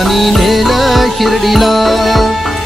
बाबांनी नेलं शिर्डीला,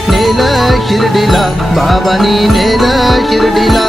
नेलं शिर्डीला, बाबांनी नेलं शिर्डीला.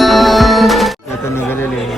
आता निघालेली आहे.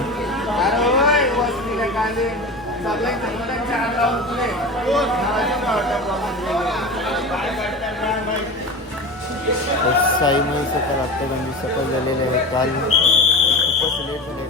साईमय सकाळ आत्ता गंजी सकाळ झालेले आहे. काल खूपच लेट झाले,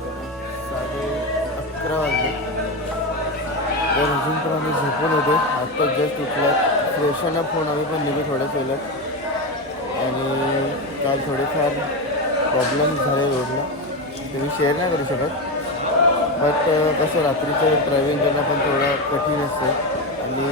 11:30 वाजले. तर अजून पण आम्ही झोपून होतो. आत्ता जस्ट उठला, फ्रेशन अप होऊन आम्ही पण निघू थोड्याच वेळात. आणि काल थोडेफार प्रॉब्लेम्स झाले रोडला, ते मी शेअर नाही करू शकत. बट कसं रात्रीचं ड्रायव्हिंग करणं पण थोडं कठीण असतं. आणि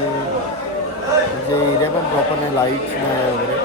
जे एरिया पण प्रॉपर नाही, लाईट्स नाही वगैरे.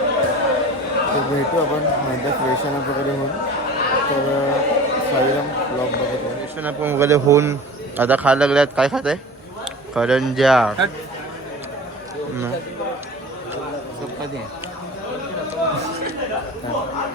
तर भेटू आपण नंतर फ्रेशन अप वगैरे होऊन. तर साईराम ब्लॉग बघत आहे. फ्रेशन अप वगैरे होऊन आता खायला लागल्यात. काय खात आहे? करंज्या.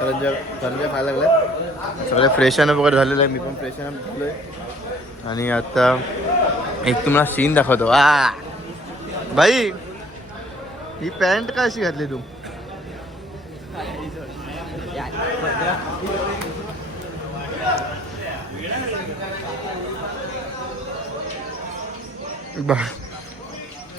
करंज्या खायला लागल्या. सगळे फ्रेशन अप वगैरे झालेलं आहे. मी पण फ्रेशन अप झालो आहे. आणि आता एक तुम्हाला सीन दाखवतो. भाई, ही पॅन्ट का अशी घातली तू?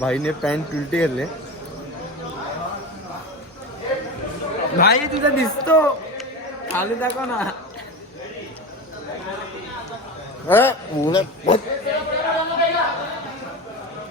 भाईने पॅन्ट उलटी घातली. भाई तुझा दिसतो, खाली दाखव ना.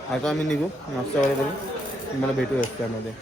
आता आम्ही निघू नाश्ता वगैरे करू. तुम्हाला भेटू रस्त्यामध्ये.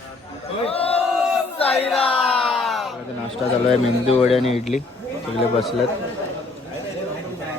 नाश्ता चालू आहे. मेंदू वडे आणि इडली सगळे बसल्यात.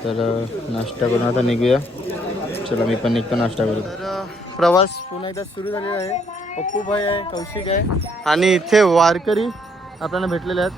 तर नाश्ता करून आता निघूया. चला मी पण निघतो नाश्ता करू. तर प्रवास पुन्हा एकदा सुरू झालेला आहे. पप्पू भाई आहे, कौशिक आहे आणि इथे वारकरी आपल्याला भेटलेले आहेत,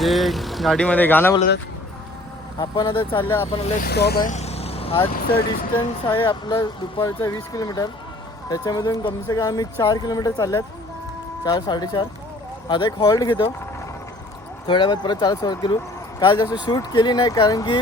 जे गाडीमध्ये गाणं बोलत आहेत. आपण आता चाललं, आपण आलं एक स्टॉप आहे. आजचं डिस्टन्स आहे आपलं दुपारचं 20 किलोमीटर. त्याच्यामधून कमसे कम आम्ही 4 किलोमीटर चालल्यात, 4-4.5. आता एक हॉल्ट घेतो, थोड्या वेळात परत चालत सुरुवात करू. काल जास्त शूट केली नाही कारण की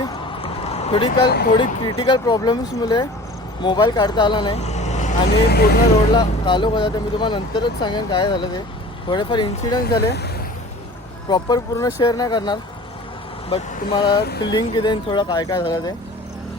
थोडी क्रिटिकल प्रॉब्लेम्समुळे मोबाईल काढता आला नाही. आणि पूर्ण रोडला चालू होता. तर मी तुम्हाला नंतरच सांगेन काय झालं ते. थोडेफार इन्सिडेंट्स झाले, प्रॉपर पूर्ण शेअर नाही करणार, बट तुम्हाला लिंक देईन थोडं काय काय झालं ते.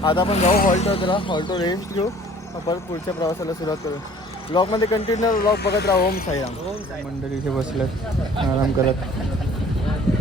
आता आपण जाऊ हॉल्टवर, जरा हॉल्टवर रेस्ट घेऊ, परत पुढच्या प्रवासाला सुरुवात करू. ब्लॉगमध्ये कंटिन्यू ब्लॉग बघत राहा. ओम साईराम. मंडळी इथे बसल्यात आराम करत.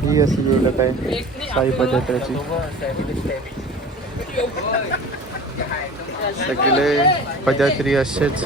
ही अशी गेलं काय साई पदयात्राची. सगळे पदयात्री असेच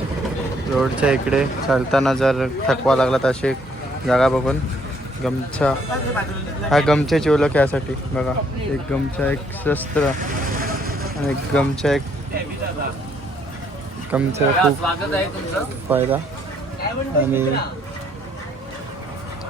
रोडच्या इकडे चालताना जर थकवा लागला तर अशी जागा बघून गमछा, हा गमछ्याची ओळख यासाठी बघा. एक गमछा, एक शस्त्र आणि एक गमछा, एक गमछा खूप फायदा. आणि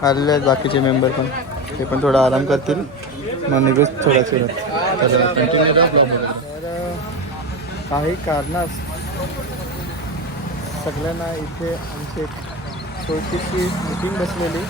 आलेले आहेत बाकीचे मेंबर पण, ते पण थोडा आराम करतील. मग निघूच थोडा फिरत कंटिन्यू ब्लॉग. तर काही कारणास सगळ्यांना इथे आमची एक छोटीशी मीटिंग बसलेली.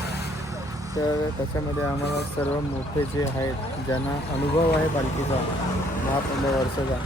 तर त्याच्यामध्ये आम्हाला सर्व मोठे जे आहेत, ज्यांना अनुभव आहे पालखीचा 10-15 वर्षाचा,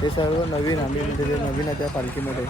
ते सर्व नवीन, आम्ही म्हणजे जे नवीन आहे त्या पालखीमध्ये,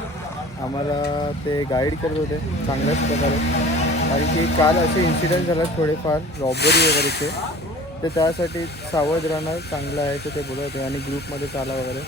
आम्हाला ते गाईड करत होते चांगल्याच प्रकारे. कारण की काल असे इन्सिडेंट झाले थोडेफार रॉबरी वगैरेचे, तर त्यासाठी सावध राहणं चांगलं आहे ते बोलत होते. आणि ग्रुपमध्ये चाला वगैरे.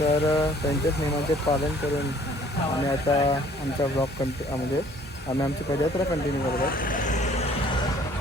तर त्यांच्याच नियमांचे पालन करून आम्ही आता आमचा ब्लॉग म्हणजे आम्ही आमची पदयात्रा कंटिन्यू करत आहोत.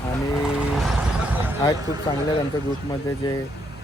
आणि आहेत खूप चांगले आहेत आमच्या ग्रुपमध्ये जे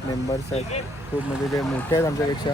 मेंबर्स आहेत, खूप म्हणजे जे मोठे आहेत आमच्यापेक्षा,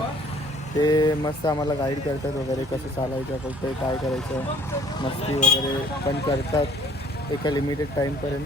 ते मस्त आम्हाला गाईड करतात वगैरे, कसं चालायचं, कुठे काय करायचं, मस्ती वगैरे पण करतात एका लिमिटेड टाईमपर्यंत.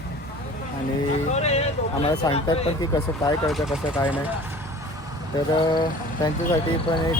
आणि आम्हाला सांगतात पण की कसं काय करायचं, कसं काय नाही. तर त्यांच्यासाठी पण एक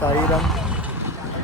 साईराम,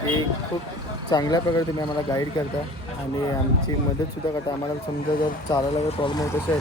एक खूप चांगल्या प्रकारे तुम्ही आम्हाला गाईड करता आणि आमची मदतसुद्धा करता. आम्हाला समजा जर चालायला वगैरे प्रॉब्लेम होत असेल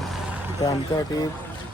तर आमच्यासाठी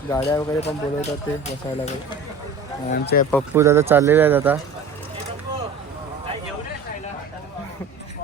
गाड्या वगैरे पण बोलवतात ते बसायला वगैरे. आमचे पप्पू दादा चाललेले आहेत आता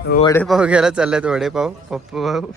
वडेपाव घ्यायला चाललेत. वडेपाव पप्पू भाऊ.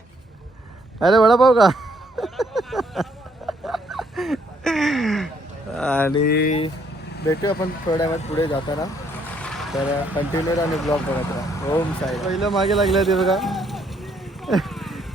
अरे वडापाव का? आणि भेटू आपण थोड्या वेळात पुढे जाताना. तर कंटिन्यू आणि ब्लॉग बघत राहा. ओम साई. पहिलं मागे लागले ते बघा,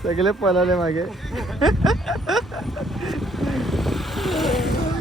सगळे पळाले मागे.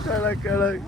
कडक कडक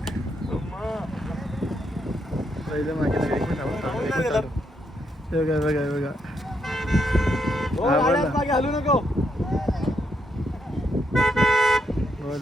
पहिलं मागे लागले. बघा बघा बघा. हलू नको बोल.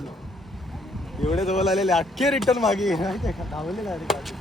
एवढे जवळ आलेले अख्खे रिटर्न मागे धावले डायरेक्ट.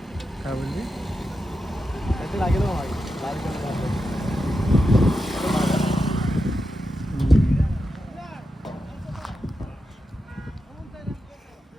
काय बोलली लागेल मागे.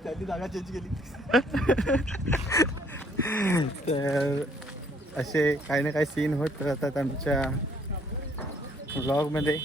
त्याची जागा चेंज केली. तर असे काही ना काही सीन होत राहतात आमच्या व्लॉगमध्ये.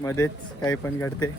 मध्येच काही पण घडते.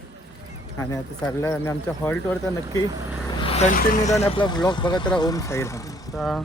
आणि आता चाललं आणि आमच्या हॉल्टवर तर नक्की कंटिन्यू राहून आपला ब्लॉग बघत राहा. ओम साईराम. आता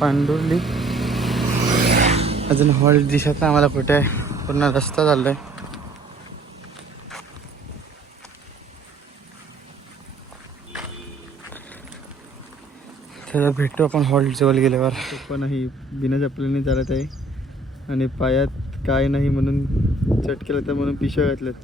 पांडुर्ली अजून हॉल्ट दिसत नाही आम्हाला कुठे. पूर्ण रस्ता चाललाय. त्याला भेटू आपण हॉल्ट जवळ गेल्यावर. पण ही बिना चपलीने चालत आहे आणि पायात काय नाही म्हणून चटकेलं तर म्हणून पिशव्या घातल्यात.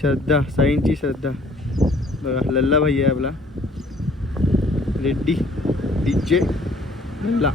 श्रद्धा, साईंची श्रद्धा. बघा लल्ला भाई आहे आपला रेड्डी DJ लल्ला.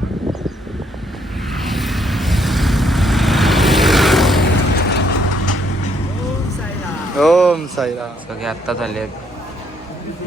ओम साईराम. सगळे आत्ता झाले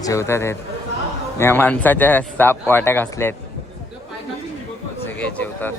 जेवतात आहेत. या माणसाच्या साप वाट्या घासल्यात. सगळे जेवतात.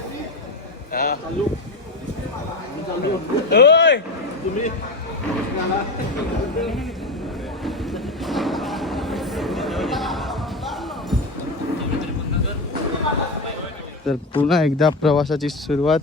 तर पुन्हा एकदा प्रवासाची सुरुवात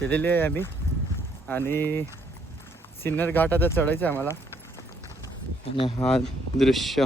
केलेली आहे आम्ही. आणि सिन्नर घाट आता चढायचं आहे आम्हाला. आणि हा दृश्य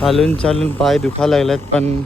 चालून चालून पाय दुखायला लागलेत, पण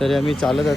तरी आम्ही चालत आहोत.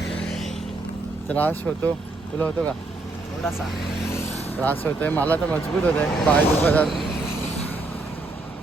त्रास होतो. तुला होतो का? थोडासा त्रास होत आहे. मला तर मजबूत होत आहे, पाय दुखतात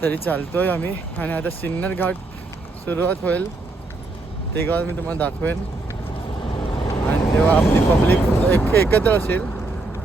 तरी चालतोय आम्ही. आणि आता सिन्नर घाट सुरुवात होईल तेव्हा मी तुम्हाला दाखवेन. आणि तेव्हा आपली पब्लिक एकत्र असेल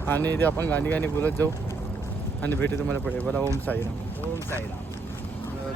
आणि ते आपण गाणी बोलत जाऊ आणि भेटू तुम्हाला पुढे. बोला ओम साईराम. ओम साईराम.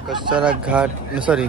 कसारा घाट सॉरी.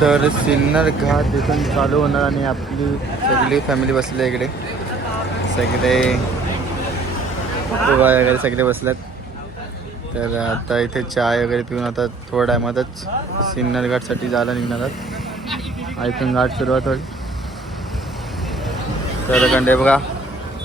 तर सिन्नर घाट इथून चालू होणार आणि आपली सगळी फॅमिली बसली इकडे. सगळे वगैरे सगळे बसल्यात. तर आता इथे चाय वगैरे पिऊन आता थोड्या टायमातच सिन्नर घाटसाठी जायला निघणार आहात. इथून घाट सुरुवात होईल. तर कंडे बघा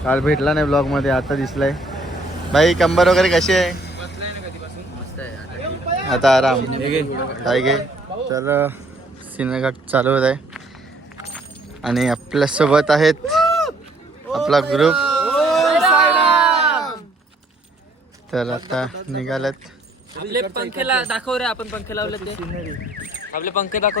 काल भेटला नाही ब्लॉगमध्ये, आता दिसलाय. भाई कंबर वगैरे कशी आहे? आता आराम काय घे. तर सिन्नर घाट चालू होत आहे आणि आपल्यासोबत आहेत आपला ग्रुप. तर आता निघाल्यात. आपले पंखेला दाखव रे. आपण पंखे लावले ते. आपले पंखे दाखव.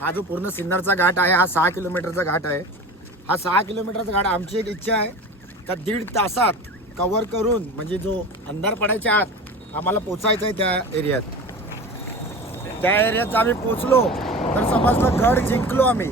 हा जो पूर्ण सिन्नरचा घाट आहे हा 6 किलोमीटरचा घाट आहे. हा 6 किलोमीटरचा घाट. आमची एक इच्छा आहे का 1.5 तासात कव्हर करून म्हणजे जो अंधार पडायच्या आत आम्हाला पोचायचं आहे त्या एरियात. त्या एरियात आम्ही पोचलो तर समजलं गड जिंकलो आम्ही.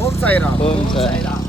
ओम साईराम. ओम साईराम.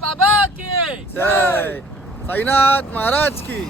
बाबा की जय साईनाथ महाराज की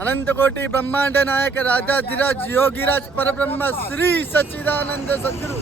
अनंत कोटी ब्रह्मांड नायक राजाधिराज योगीराज परब्रह्म श्री सच्चिदानंद सद्गुरु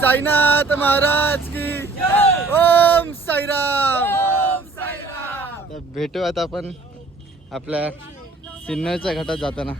साईनाथ महाराज की ओम साईराम. तर भेटू आता आपण आपल्या सिन्नरच्या घाटात जाताना.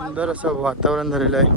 सुंदर असं वातावरण झालेलं आहे.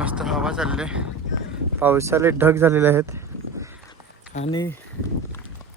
मस्त हवा चालली आहे. पावसाले ढग झालेले आहेत आणि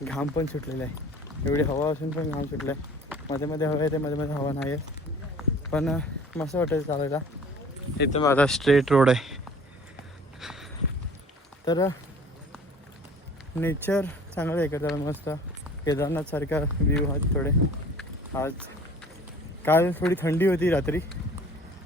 घाम पण सुटलेला आहे. एवढी हवा असून पण घाम सुटला आहे. मध्ये मध्ये हवा येते, मध्ये मध्ये हवा नाही आहे. पण मस्त वाटायचं चालायला. इथं माझा स्ट्रेट रोड आहे. तर नेचर चांगलं आहे का? मस्त केदारनाथ सारखा व्ह्यू हा थोडे. आज काल थोडी थंडी होती रात्री,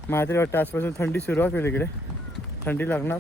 मला तरी वाटतं आजपासून थंडी सुरुवात होईल इकडे, थंडी लागणार.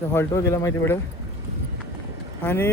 तर हॉल्टवर गेला माहिती पडेल. आणि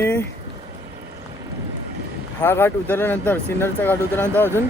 हा घाट उतरल्यानंतर, सिन्नरचा घाट उतरल्यानंतर अजून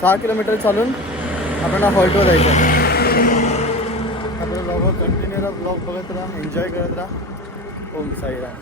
6 किलोमीटर चालून आपण हॉल्टवर जायचं. आपलं ब्लॉग कंटिन्यू राहा, ब्लॉग बघत राहा, एन्जॉय करत राहा. ओम साईराम.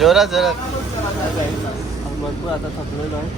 जोरात जोरात. भरपूर आता थकलेलो आहे.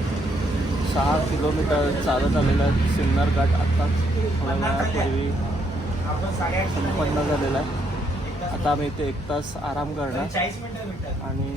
6 किलोमीटर चालत आलेला आहे. सिन्नर घाट आत्ताच थोड्या वेळापूर्वी संपन्न झालेला आहे. आता आम्ही इथे 1 तास आराम करणार आणि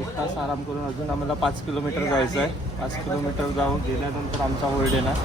1 तास आराम करून अजून आम्हाला 5 किलोमीटर जायचं आहे. 5 किलोमीटर जाऊन गेल्यानंतर आमचा होल्ड येणार.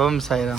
ओम साईराम.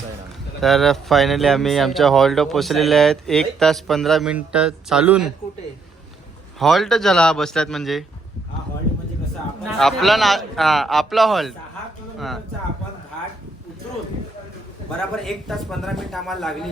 तर फायनली आम्ही आमच्या हॉल्टवर पोचलेले आहेत. 1 तास 15 मिनिटं चालून हॉल्ट झाला. बसल्यात म्हणजे आपला ना, आपला हॉल्ट. आपण घाट उतरून बरोबर 1 तास 15 मिनिट आम्हाला लागली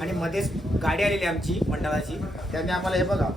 आणि मध्येच गाडी आलेली आमची मंडळाची. त्यांनी आम्हाला हे बघा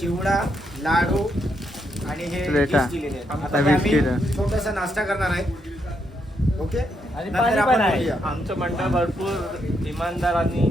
चिवडा, लाडू आणि हे प्लेटा. डिश दिलेले आहेत. आता आम्ही छोटासा नाश्ता करणार आहे. ओके. आणि नंतर पाणी आपण पण आहे. बोलूया. आमचं मंडळ भरपूर इमानदार आणि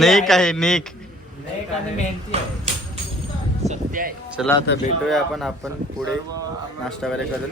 नेक आहे, नेक. आणि मेहनती आहे. चला आता भेटूया आपण पुढे नाश्ता वगैरे करून.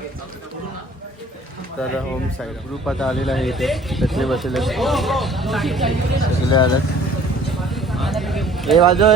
तर ओम साईराम. ग्रुप आता आलेला आहे इथे. कसले बसले सगळे आलेत. हे वाजव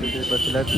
तिथे बसल्यात.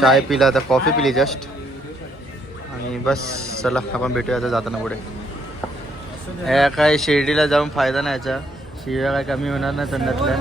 चाय पिला, आता कॉफी पिली जस्ट. आणि बस चला आपण भेटूया आता जाताना पुढे. हे काय शिर्डीला जाऊन फायदा नाही याचा. शिव्या काय कमी होणार नाही तंडातल्या.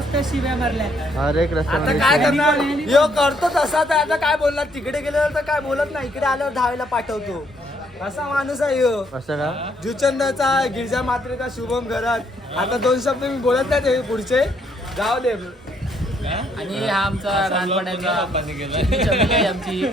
हर एक आता काय करणार यो करतो तसा. तर आता काय बोलणार, तिकडे गेल्यावर तर काय बोलत नाही, इकडे आल्यावर धावायला पाठवतो. असा माणूस आहे यो. असं का? जुचंदाचा, गिरजा मात्रेचा, शुभम घरात. आता 2 शब्द मी बोलत नाही ते पुढचे, जाऊ दे. आणि हा आमचा लहानपणाचा आमची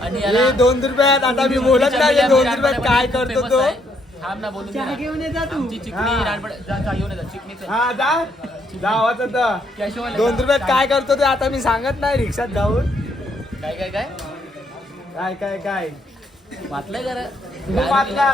आणि हे 2 रुपयात आता मी बोलत नाही. 2 रुपयात काय करतो तो. थांब ना बोलून आमची चिकणी लहानपणा घेऊन येतात चिकणीचं. हा जा आवाज आता. 2 रुपयात काय करतो ते आता मी सांगत नाही. रिक्षात जाऊन काय काय काय काय काय काय वाटलंय जरा तुम्ही वाचला.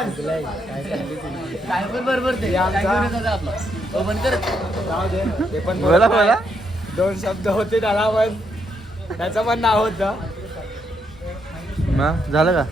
काय पण बरोबर ते काय घेऊन येतात आपलं. हो बंद कर. जाऊ दे. ते पण बोला बोला. 2 शब्द होते त्याला पण त्याचं पण नाव होतं. मग झालं का?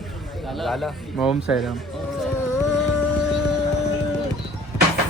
झालं. मग ओम साईराम.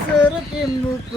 सर के मुख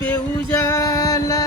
पे उजाला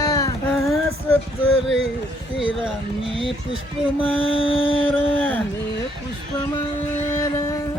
सतरे तेरा में पुष्प मारा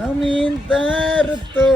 हम इंतजार तो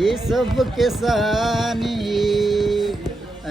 ये सब के सानी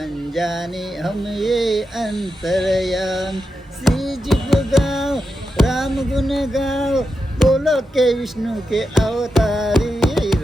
अनजाने हम ये अंतरयाम सीजिब गाओ राम गुण गाओ बोलो के विष्णु के अवतारी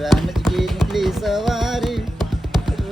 राम जी की निकली सवारी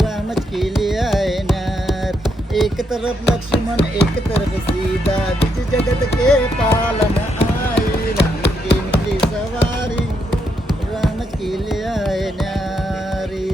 राम जी के लिए आए नार एक तरफ लक्ष्मण एक तरफ सीता बीच जगत के पालन आए राम जी की निकली सवारी राम जी के लिए आए नारी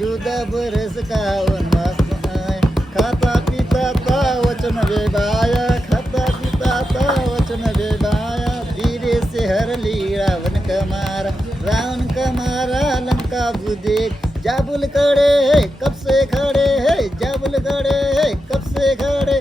14 बरस का वनवास आए खाता पीता था वचन वेबाया खाता पीता था वचन वेबाया धीरे से हर ली रावण का मारा लंका बुदेख जाबुल खड़े है कब से खड़े है जाबुल खड़े है कब से खड़े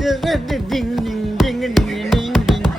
डिंग डिंग डिंग डिंग डिंग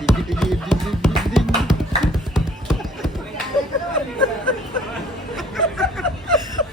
डिंग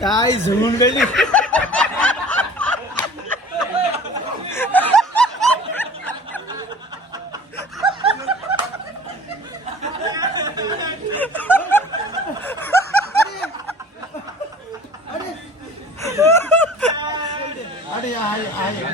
काय झुमून गेली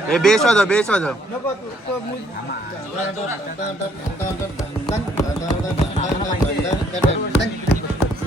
हे बेस वाजव नको तू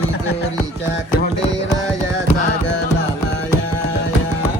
जोरीच्या खंडेराया जागला लाया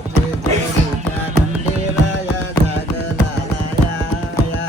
जोरीच्या खंडेराया जागला लाया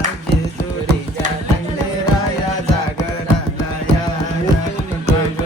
जोरीच्या खंडेराया जागला लाया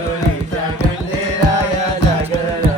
जोरीच्या खंडेराया जागला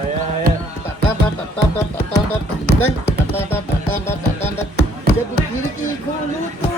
जब खिड़की खोलूं तो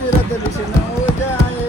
तेरा दर्शन हो जाए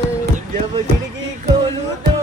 जब खिड़की खोलूं तो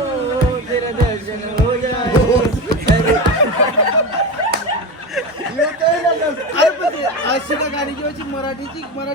तेरा दर्शन हो जाए अरे पण अशी का गाणी घ्यायची मराठी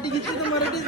घेतली तर मराठीच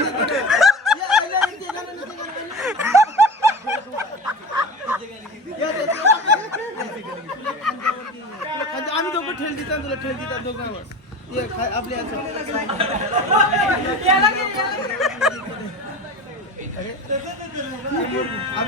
आम्ही दोघं ठेल देतात तुला ठेल देतात दोघांवर आपल्या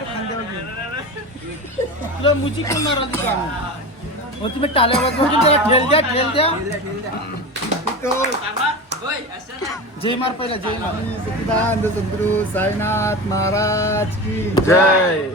खांद्यावर तुला मुची कोण मारा ती काम हो तुम्ही टाल्या वाजवून ठेल द्या जय मार पहिला जय मार सच्चिदानंद सद्गुरु साईनाथ महाराज की जय.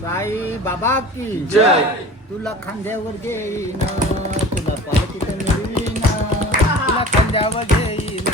साई बाबा की जय. तुला खांद्यावर घेईन तुला पालखीत मिळवीन तुला खांद्यावर घेईन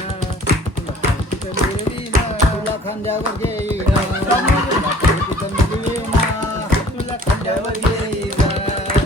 तुला पालखीत मिळवीन तुला खांद्यावर घेईन तुला पालखीत मिळवीन तुला खांद्यावर घेईन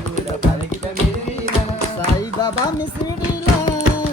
तुला पालखीत मिळवीन साई बाबा मी शिर्डीला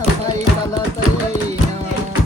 पायी चालत येईन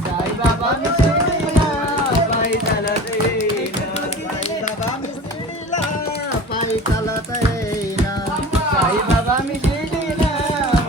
साई बाबा मी शिर्डीला पायी चालत येईन साई बाबा मी शिर्डीला पायी चालत येईन साई बाबा मी शिर्डीला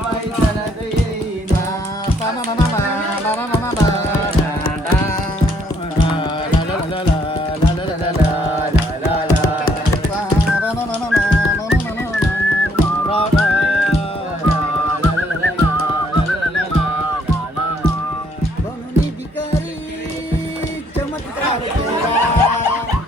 पायी चालत येईन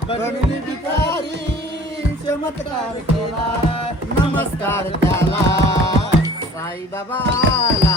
बनूनी भिकारी चमत्कार केला नमस्कार त्याला साई बाबाला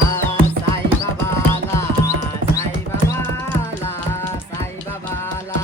साई बाबाला साई बाबाला साई बाबाला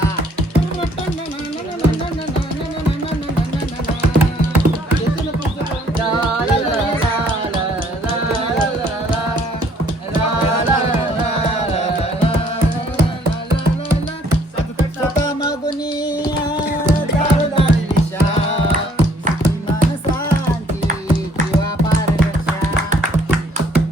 स्वतः मागुनी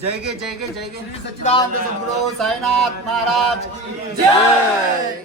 जय गे श्री सच्चिदानंद सद्गुरु साईनाथ महाराज की जय.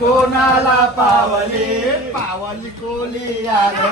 कोणाला पावले पावली कोली आलो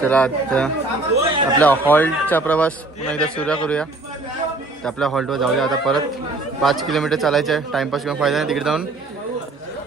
चला आता आपल्या हॉल्टचा प्रवास पुन्हा एकदा सुरू करूया. तर आपल्या हॉल्टवर जाऊया आता. परत 5 किलोमीटर चालायचं आहे. टाइमपास किंवा फायदा नाही. तिकडे जाऊन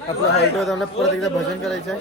आपल्या हॉल्टवर जाऊन परत एकदा भजन करायचं आहे.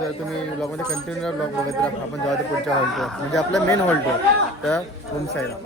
तर तुम्ही ब्लॉगमध्ये कंटिन्यू ब्लॉग बघत राहा. आपण जाऊ पुढच्या हॉल्टवर, म्हणजे आपल्या मेन हॉल्टवर, तर ओम साईराम.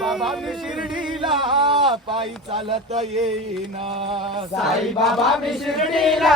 बाबा मी शिर्डीला पायी चालत येईना. साई बाबा मी शिर्डीला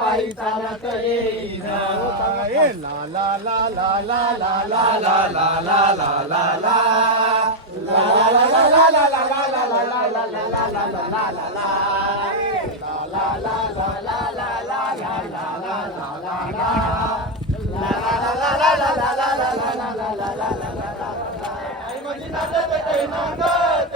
पायी चालत येईना. ला ला ला ला ला ला ला ला ला ला ला ला ला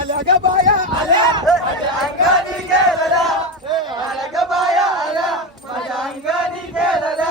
आल्या ग बाया आल्या माझ्या अंगानी गेलेल्या. आल्या ग बाया आल्या माझ्या अंगानी गेलेल्या.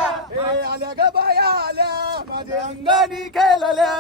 आल्या ग बाया आल्या माझ्या अंगानी गेलेल्या.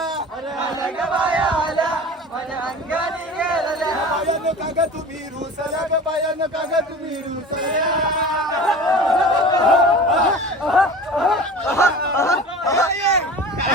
आल्या ग बाया आल्या माझ्या अंगानी गेलेल्या. बायानो का ग तुम्ही रुसल्या ग बायानो का ग तुम्ही रुसल्या.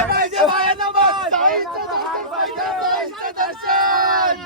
माझ्या बायानो बघ साईचं दर्शन पाहिजे. साईचं दर्शन.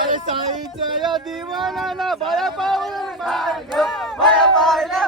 अरे साईच्या या दिवानाला बाया पाहून बाया पाहिल्या.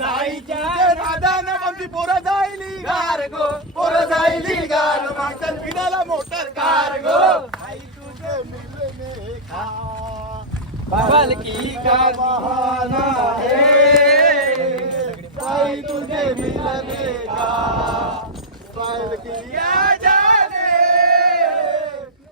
साईच्या नादानं आमची पोरं जायली गार गो. पोरं जायली गार. मागतात पिण्याला मोटर कार गो. आई तुझे मिलने का पालकी का बहाना है. साई तुझे मिलने का पालकी क्या जाने.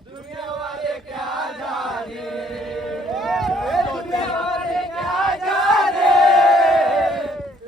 दुनिया वाले क्या जाने. दुनिया वाले क्या जाने.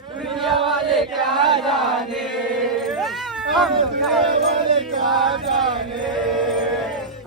दुनिया वाले क्या जाने. हम दुनिया वाले क्या जाने.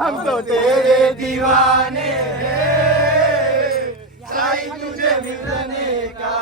हम तो तेरे दीवाने हैं. साई तुझे मिलने का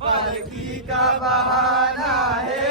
पालकी का बहाना है.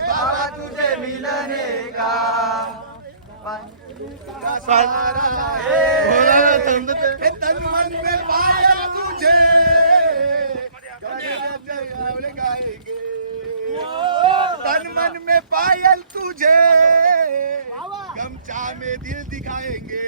बाबा तुझे मिलने का सहारा है. तन मन में पाया तुझे गाएंगे. तन मन में पायल तुझे गमछा में दिल दिखाएंगे.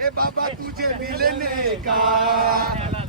ए बाबा तुझे मिलने का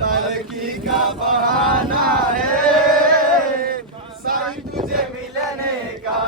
पालकी का बहाना है, साईं तुझे मिलने का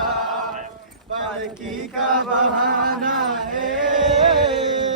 पालकी का बहाना है.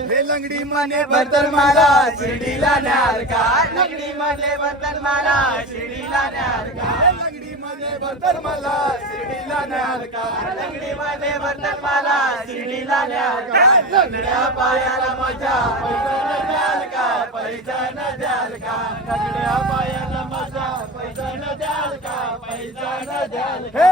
हे लंगडी मने बर्तन मला शिर्डीला न्याल का, लंगडी मने बर्तन मला शिर्डीला न्याल का, लंगडी मने बर्तन मला शिर्डीला न्याल का, लंगडी मने बर्तन मला शिर्डीला न्याल का, लंगड्या पायाला माझ्या पैजण द्याल का, पैजण द्याल का, लंगड्या पायाला माझ्या पैजण द्याल का, पैजण द्याल का. हे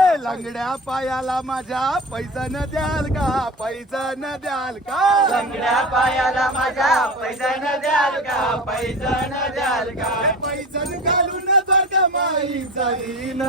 लंगड्या पायाला माझ्या पैजण द्याल का, पैजण द्याल का, लंगड्या पायाला माझ्या पैजण द्याल का, पैजण द्याल का, पैजण घालून द्वारका माई जाईन,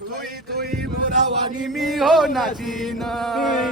तुई तुई मोरावानी मी हो नाचीन,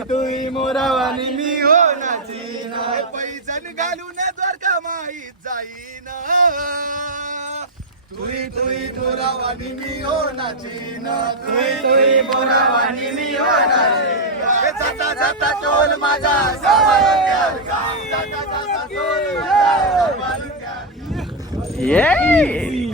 तुई मोरावानी मी हो नाचीन, पैजण घालून द्वारका माई जाईन, तुई तुई मोरावानी मी हो नाचीन, तुई तुई मोरावानी मी हो नाचीन. जाता जाता टोल माझा सांभाळून घ्याल का, जाता जाता टोल माझा सांभाळून घ्याल. ये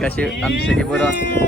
कसे आमचे सगळे पोरं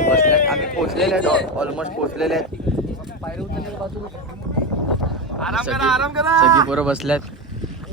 बसले, आम्ही पोचलेले आहेत, ऑलमोस्ट पोचलेले आहेत. सगळी पोरं बसल्यात,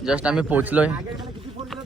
जस्ट आम्ही पोचलोय.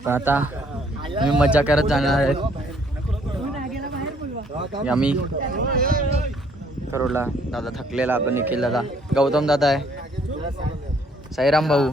पण आता आम्ही मजा करत जाणार आहेत. आम्ही करोडला दादा थकलेला, आपण निखिल दादा, गौतम दादा आहे, साईराम भाऊ,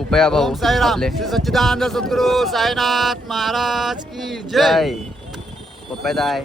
उपया भाऊ आपले. श्री सच्चिदानंद सद्गुरु साईनाथ महाराज की जय. पप्पादा आहे,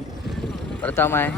प्रथम आहे,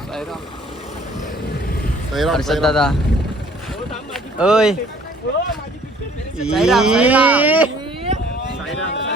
हर्षद दादा, ओय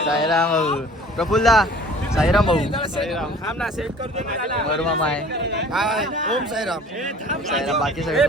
साईराम भाऊ, प्रफुल्ला, साईराम भाऊ, मामा आहे, ओम साईराम. साईराम, बाकी सगळे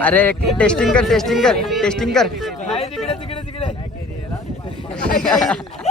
अरे टेस्टिंग कर, टेस्टिंग कर, टेस्टिंग कर.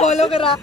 फॉलो करा,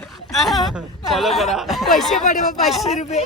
फॉलो करा, पैसे पाठवा 500 रुपये,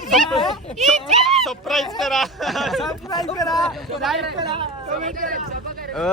सरप्राईज करा, सबस्क्राईब करा, लाईक करा, कमेंट करा.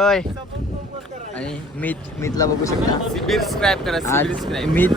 ओय आणि मीतला बघू शकता, सबस्क्राईब करा, मीत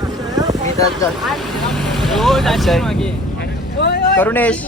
करुणेश,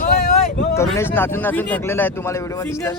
करुणेश नाचून नाचून थकलेला आहे, तुम्हाला व्हिडिओ मध्ये दिसला.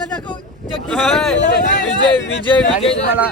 विजय आणि तुम्हाला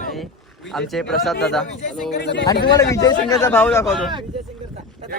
आणि आमचे प्रसाद दादा, आणि तुम्हाला विजय सिंगरचा भाव दाखवतो.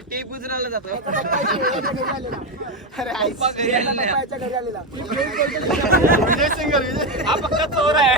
टीप उचलायला जातो. विजय सिंगर, हा पक्का चोर आहे.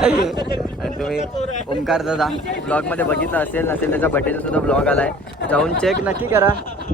आणि तुम्ही ओमकार दादा ब्लॉग मध्ये बघितलं असेल नसेल, त्याचा बर्थडेचा सुद्धा ब्लॉग आलाय, जाऊन चेक नक्की करा,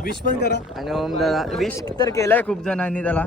विश पण करा. आणि ओम दादा विश तर केलाय खूप जणांनी त्याला.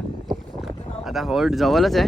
आता होल्ड जवळच आहे,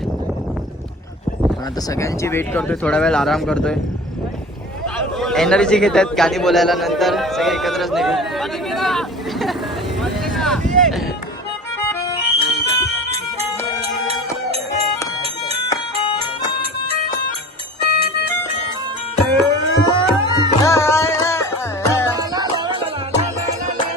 पण आता सगळ्यांची वेट करतोय, थोडा वेळ आराम करतोय, एनर्जी घेत आहेत गाणी बोलायला, नंतर सगळे एकत्रच निघू.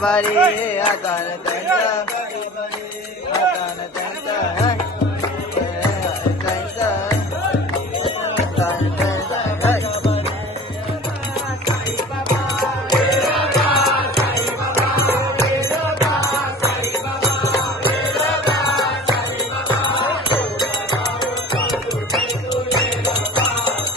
बारी आतान त्यांचा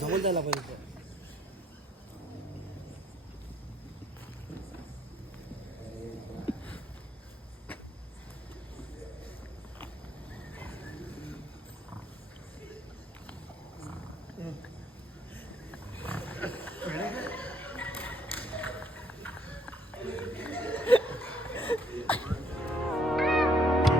जवळ जायला पाहिजे.